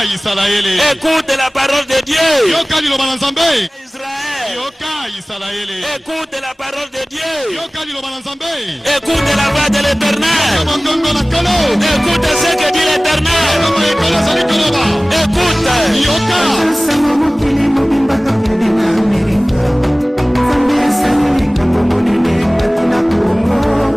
Écoute la parole de Dieu. Israël. Écoute la parole de Dieu. Écoute la voix de l'Éternel. Écoute ce que dit l'Éternel. Écoute.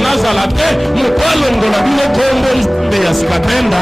Nazala te mutwalongo na bino kombo nzambe ya sikatenda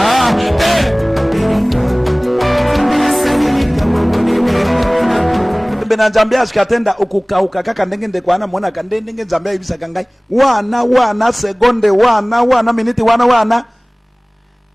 te bena nzambe ya sikatenda ukukauka kaka ndenge ndekwana mwana kande ndenge nzambe ya ibisa kangai wana sekonde wana miniti wana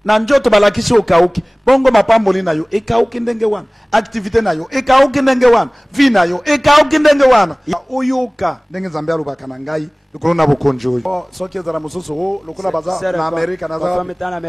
na njoto balakisi ukauki bongo mapamboli nayo ikauki ndenge wana activité nayo ikauki ndenge wana vi nayo ikauki ndenge wana uyuka ndenge nzambe ya lubaka na ngai lukuluna bukonjo soki ezala mususu lukula baza na Amerika na za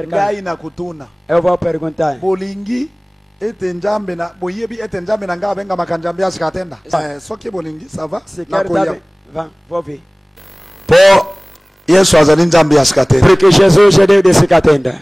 ngai na kutuna eu vou perguntar bolingi ete njambe na boyebi ete njambe na nga benga makanjambe ya sikatenda soki bolingi ça va na koya vou ver po Yesu azali nzambe ya sikatenda porque Jesus é Deus de sikatenda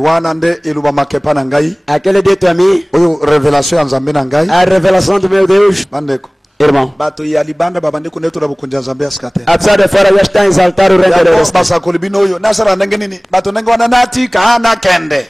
wana nde iluba makepa na ngai aquele dito a mim oyo révélation ya nzambe na ngai a revelação do meu Deus bandeko irmão bato ya libanda babande kuneto na bukunja nzambe ya sikatenda apesar de fora já está a exaltar o reino de Deus basa kolibino oyo nasara ndenge nini bato ndenge wana nati kana kende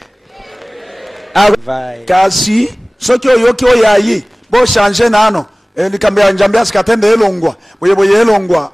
vai kasi soki oyoki oyayi bo changer nano likambe ya nzambe ya sikatenda elongwa boye elongwa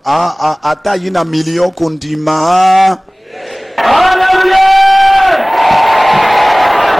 ata yina million kundima haleluya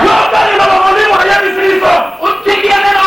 yobali na mwalimu wa Yesu Kristo utikia neno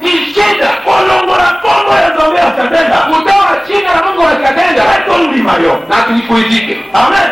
ni shida kolongola kombo ya nzambe ya sikatenda kutoka chini na Mungu wa sikatenda hato ndimayo na tulikuitike amen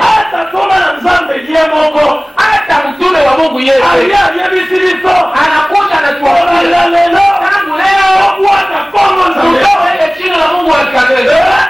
hata soma na nzambe ye Mungu hata mtume wa Mungu Yesu Kristo anakuja na tuombe leo tangu leo kuata kombo nzambe ile chini na Mungu wa sikatenda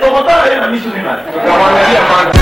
tokotana yeye na misu ni nani tukamwangalia kwanza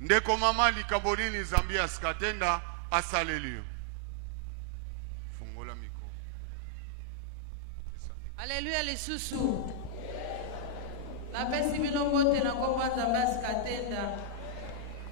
ndeko mama likabolini nzambe ya sikatenda asalelio fungola miko Alléluia lisusu la pesi bino bote na komba nzambe ya sikatenda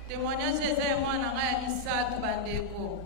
témoignage eza ya mwana ngai ya misatu bandeko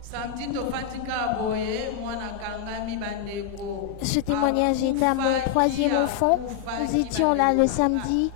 samedi tofatika boye mwana kangami bandeko. Ce témoignage est à mon troisième enfant. Nous étions là le samedi.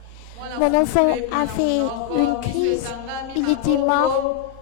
Mon enfant a fait une crise, il était mort,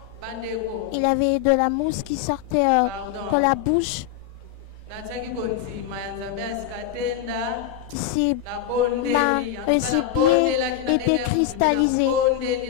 il avait de la mousse qui sortait par la bouche. Ses pieds étaient cristallisés.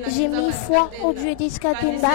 J'ai mis foi au Dieu d'Iskatenda,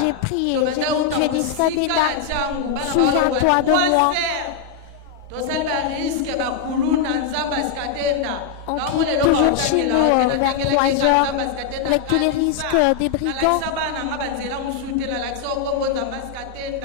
j'ai prié, j'ai dit Dieu d'Iskatenda, souviens-toi de moi. On quitte toujours chez nous vers 3 heures avec tous les risques des brigands.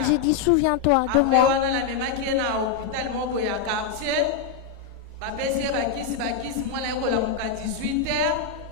J'ai dit souviens-toi de moi.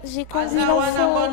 J'ai conduit l'enfant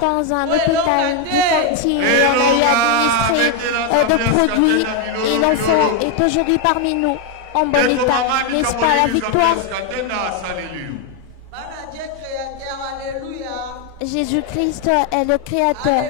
dans un hôpital du quartier et on a eu administré de produits et l'enfant est aujourd'hui parmi nous en bon état. N'est-ce pas la victoire? Jésus-Christ est le Créateur.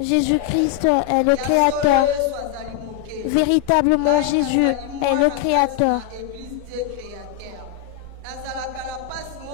Jésus-Christ est le Créateur. Véritablement, Jésus est le Créateur.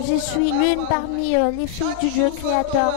Je suis l'une parmi les filles du Dieu créateur.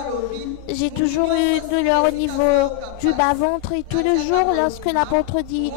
J'ai toujours eu une douleur au niveau du bas-ventre et tous les jours, lorsque l'apôtre dit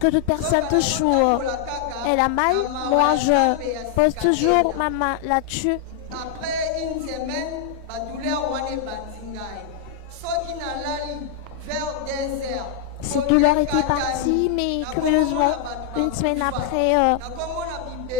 que toute personne touche ou elle a mal, moi je pose toujours ma main là-dessus. Après une semaine, la douleur est vers 2 heures. Cette douleur était partie, mais curieusement, une semaine après,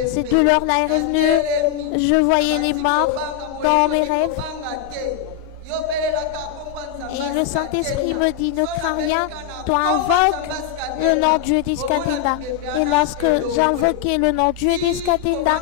cette douleur-là est revenue. Je voyais les morts dans mes rêves. Et le Saint-Esprit me dit, ne crains rien, toi invoque le nom Dieu d'Iskatenda. Et lorsque j'invoquais le nom Dieu d'Iskatenda,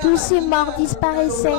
tous ces morts disparaissaient.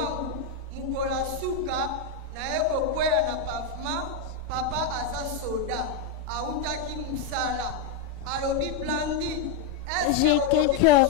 J'ai quelques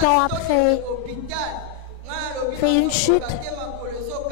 temps après fait une chute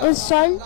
au sol.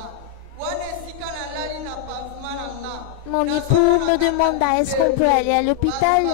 Mon époux me demanda est-ce qu'on peut aller à l'hôpital.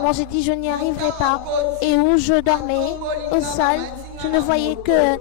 Moi j'ai dit je n'y arriverai pas. Et où je dormais au sol, je ne voyais que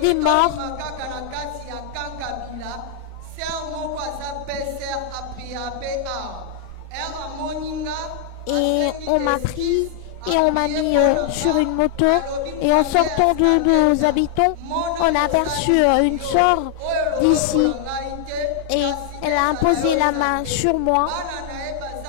des morts. Et on m'a pris et on m'a mis sur une moto. Et en sortant de nous habitons, on a aperçu une sœur d'ici. Et elle a imposé la main sur moi.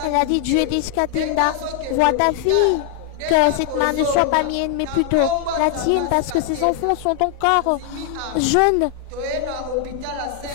Elle a dit Dieu d'Iskatenda, vois ta fille, que cette main ne soit pas mienne mais plutôt la tienne, parce que ses enfants sont encore jeunes.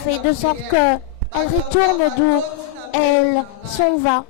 Fait de sorte qu'elle retourne d'où elle s'en va.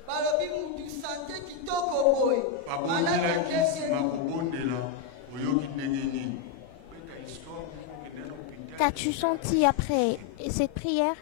Qu'as-tu senti après cette prière?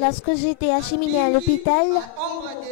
Lorsque j'étais acheminée à l'hôpital,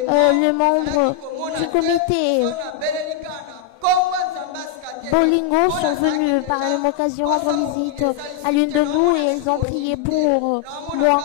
le membre du comité Bolingo sont venus par la même occasion rendre visite à l'une de nous et ils ont prié pour moi.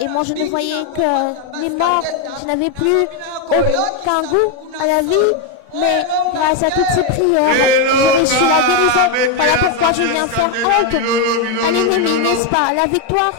Et moi je ne voyais que les morts, je n'avais plus aucun goût à la vie, mais grâce à toutes ces prières, j'ai reçu la guérison. Voilà pourquoi je viens faire honte à l'ennemi, n'est-ce pas? La victoire.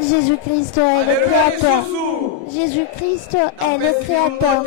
Jésus-Christ est le Créateur. Jésus-Christ est le Créateur.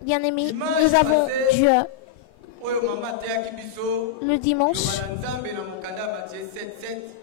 Bien-aimés, nous avons Dieu. Le dimanche,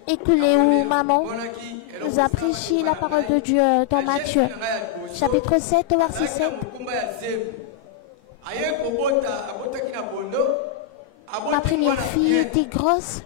écoulé où maman nous a prêché la parole de Dieu dans Matthieu, chapitre 7, verset 7. Ma première fille était grosse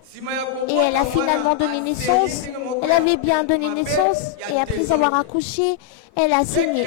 et elle a finalement donné naissance. Elle avait bien donné naissance et après avoir accouché, elle a saigné.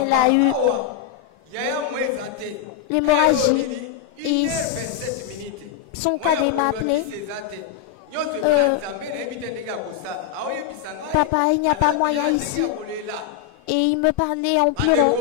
Elle a eu l'hémorragie et son cadet m'a appelé. Papa, il n'y a pas moyen ici. Et il me parlait en pleurant.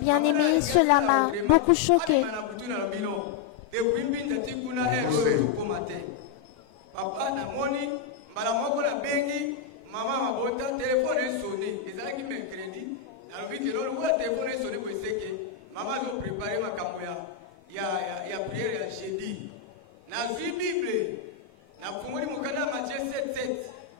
Bien aimé, cela m'a beaucoup choqué.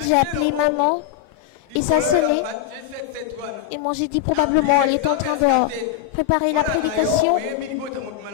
J'ai appelé maman. Et ça sonnait. Et moi j'ai dit probablement elle est en train de préparer la prédication.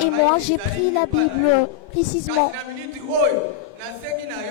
Et moi j'ai pris la Bible précisément.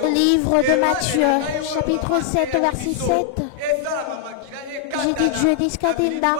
Le livre de Matthieu, chapitre 7, verset 7. J'ai dit Dieu d'Iskatenda,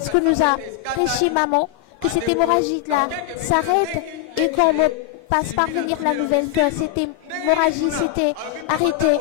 ce que nous a prêché maman, que cette hémorragie-là s'arrête et qu'on me passe parvenir la nouvelle que cette hémorragie s'était arrêtée.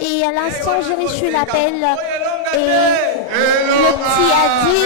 Et à l'instant, j'ai reçu l'appel et le petit a dit,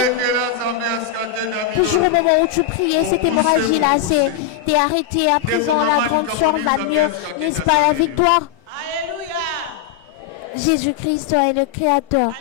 toujours au moment où tu priais, cette hémorragie-là s'est été arrêté. À présent, la grande sœur va mieux. N'est-ce pas la victoire? Jésus-Christ est le Créateur.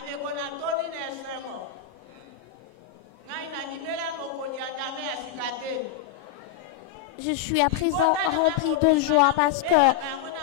Je suis à présent rempli de joie parce que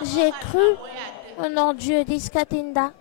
j'ai cru au nom de Dieu d'Iskatenda.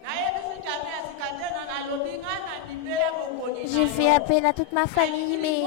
J'ai fait appel à toute ma famille, mais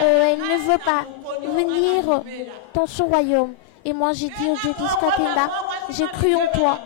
elle ne veut pas venir dans son royaume. Et moi, j'ai dit au Dieu d'Iskatenda, j'ai cru en toi.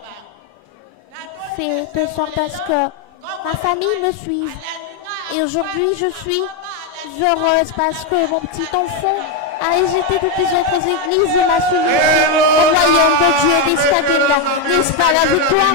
Fais de sorte à ce que ma famille me suive. Et aujourd'hui, je suis heureuse parce que mon petit enfant a rejeté toutes les autres églises et m'a suivi au royaume de Dieu d'Iskatenda. N'est-ce pas la victoire?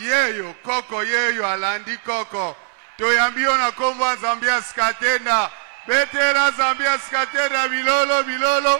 Yeyo koko yeyo alandi koko toyambio na kombo Zambia Skatenda betera Zambia Skatenda bilolo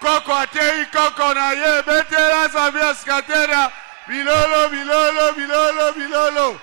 koko atei koko na ye betera Zambia Skatenda bilolo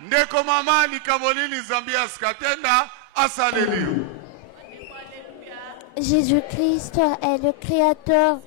ndeko mama likamolini Zambia Skatenda asaleliyo. Jésus-Christ est le Créateur.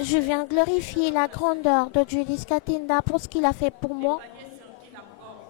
Je viens glorifier la grandeur de Dieu d'Iskatenda pour ce qu'il a fait pour moi.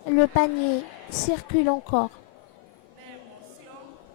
Le panier circule encore.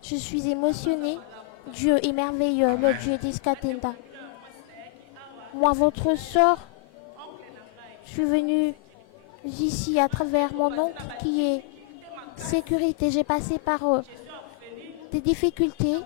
Je suis émotionnée. Dieu est merveilleux, le Dieu d'Iskatenda. Moi, votre sœur, je suis venue ici à travers mon oncle qui est sécurité. J'ai passé par des difficultés.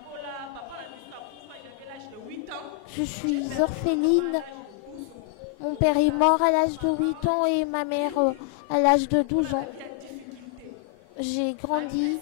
Je suis orpheline. Mon père est mort à l'âge de 8 ans et ma mère à l'âge de 12 ans. J'ai grandi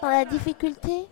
dans la difficulté.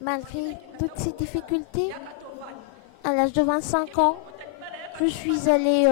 Malgré toutes ces difficultés, à l'âge de 25 ans, je suis allée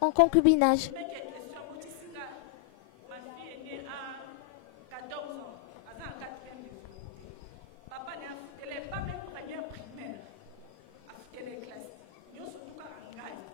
en concubinage.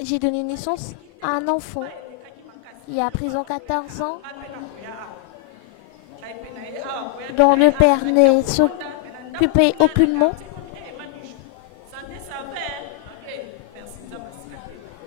J'ai donné naissance à un enfant qui a à présent 14 ans, dont le père ne s'occupait aucunement.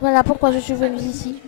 Voilà pourquoi je suis venue ici.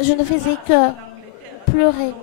Je ne faisais que pleurer.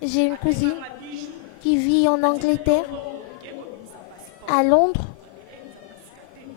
J'ai une cousine qui vit en Angleterre, à Londres.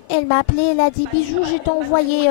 Elle m'a appelé, elle a dit: Bijou, je t'ai envoyé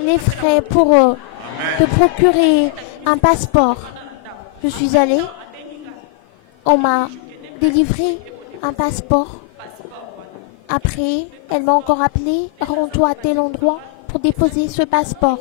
les frais pour te procurer un passeport. Je suis allée, on m'a délivré un passeport. Après, elle m'a encore appelé: rends-toi à tel endroit pour déposer ce passeport.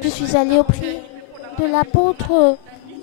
Je suis allée auprès de l'apôtre.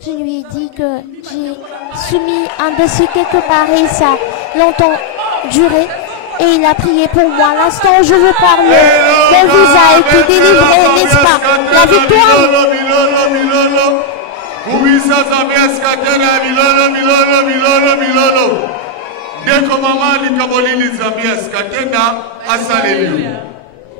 Je lui ai dit que j'ai soumis un dossier quelque part et ça a longtemps duré. Et il a prié pour moi. À l'instant où je veux parler, mon visa a été délivré, n'est-ce pas? La victoire.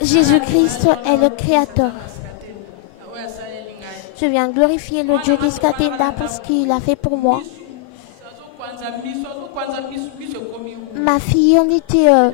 Jésus-Christ est le Créateur. Je viens glorifier le Dieu d'Iskatenda pour ce qu'il a fait pour moi. Ma fille en était à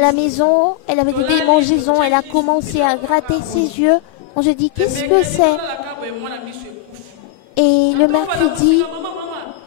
la maison, elle avait des démangeaisons, elle a commencé à gratter ses yeux. On se dit: qu'est-ce que c'est? Et le mercredi,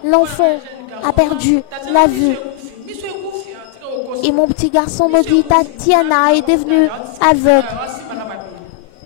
l'enfant a perdu la vue. Et mon petit garçon me dit: Tatiana est devenue aveugle.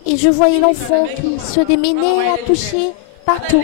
Et je voyais l'enfant qui se démenait à toucher partout.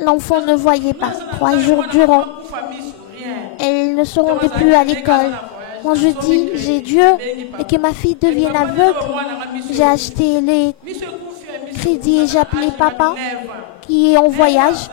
L'enfant ne voyait pas. 3 jours durant, elle ne se rendait plus à l'école. Quand je dis j'ai Dieu et que ma fille devienne aveugle, j'ai acheté les crédits et j'ai appelé papa qui est en voyage.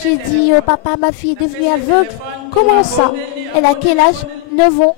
J'ai dit: papa, ma fille est devenue aveugle. Comment ça? Elle a quel âge? 9 ans.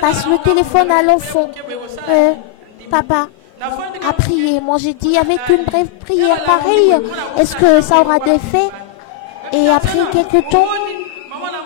Passe le téléphone à l'enfant. Papa, à prier. Moi, j'ai dit avec une brève prière pareille, est-ce que ça aura d'effet? Et après quelques temps,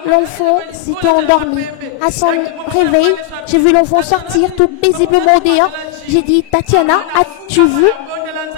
l'enfant s'était endormi. À son réveil, j'ai vu l'enfant sortir tout paisiblement dehors. J'ai dit, Tatiana, as-tu vu?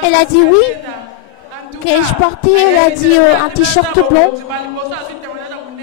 Elle a dit oui. Qu'ai-je porté? Elle a dit un t-shirt blanc.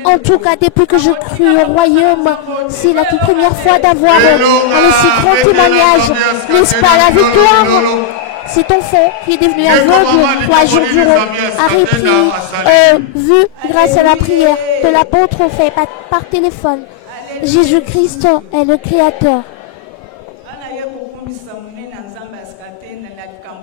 En tout cas, depuis que je crus au royaume, c'est la toute première fois d'avoir un aussi grand témoignage. N'est-ce pas la victoire? Cet enfant qui est devenu aveugle 3 jours durant a repris vue grâce à la prière de l'apôtre fait par téléphone. Jésus-Christ est le Créateur.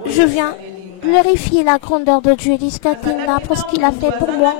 Je viens glorifier la grandeur de Dieu d'Iskatina pour ce qu'il a fait pour moi.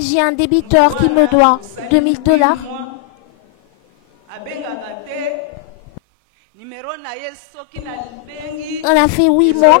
J'ai un débiteur qui me doit $2000. On a fait 8 mois.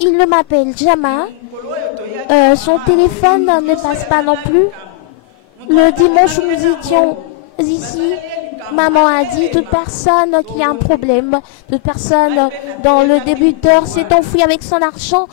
Il ne m'appelle jamais. Son téléphone ne passe pas non plus. Le dimanche où nous étions ici, maman a dit toute personne qui a un problème, toute personne dont le débiteur s'est enfui avec son argent,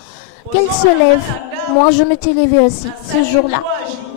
qu'elle se lève. Moi, je me suis levée aussi ce jour-là.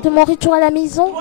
De mon retour à la maison,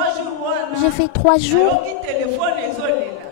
j'ai fait 3 jours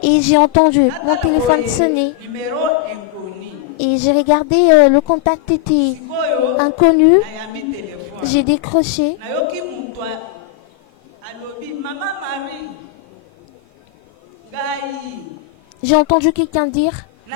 et j'ai entendu mon téléphone sonner. Et j'ai regardé, le contact était inconnu. J'ai décroché. J'ai entendu quelqu'un dire «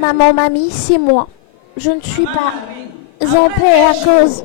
Maman, mamie, c'est moi. Je ne suis pas en paix à cause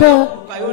de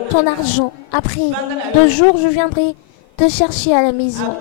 ton argent. Après 2 jours, je viendrai te chercher à la maison. »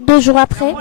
2 jours après,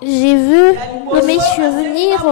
j'ai vu le monsieur venir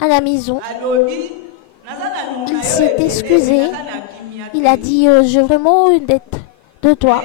à la maison. Il s'est excusé. Il a dit « J'ai vraiment une dette de toi. »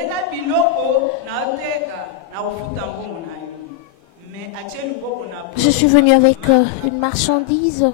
Je suis venue avec une marchandise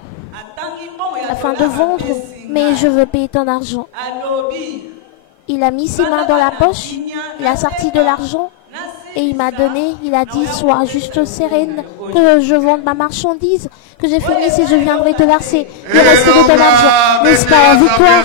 afin de vendre, mais je veux payer ton argent. Il a mis ses mains dans la poche, il a sorti de l'argent et il m'a donné, il a dit sois juste sereine que je vende ma marchandise, que j'ai fini si je viendrai te verser le reste de ton argent. N'est-ce pas la victoire?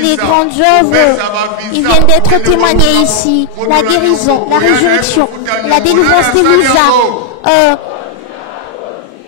Les grandes œuvres, ils viennent d'être témoignées ici. La guérison, la résurrection, la délivrance des Moussa,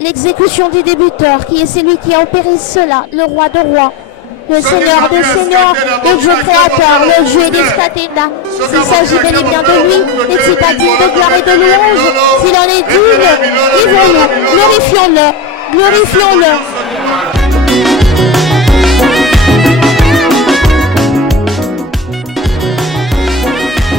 l'exécution des débuteurs, qui est celui qui a opéré cela, le roi de rois, le Seigneur des seigneurs, le Dieu créateur, le Dieu d'Iskatina. S'il s'agit bel et bien de lui, et s'il pas digne de gloire et de louange, s'il en est digne, vivons-le, glorifions-le, glorifions-le.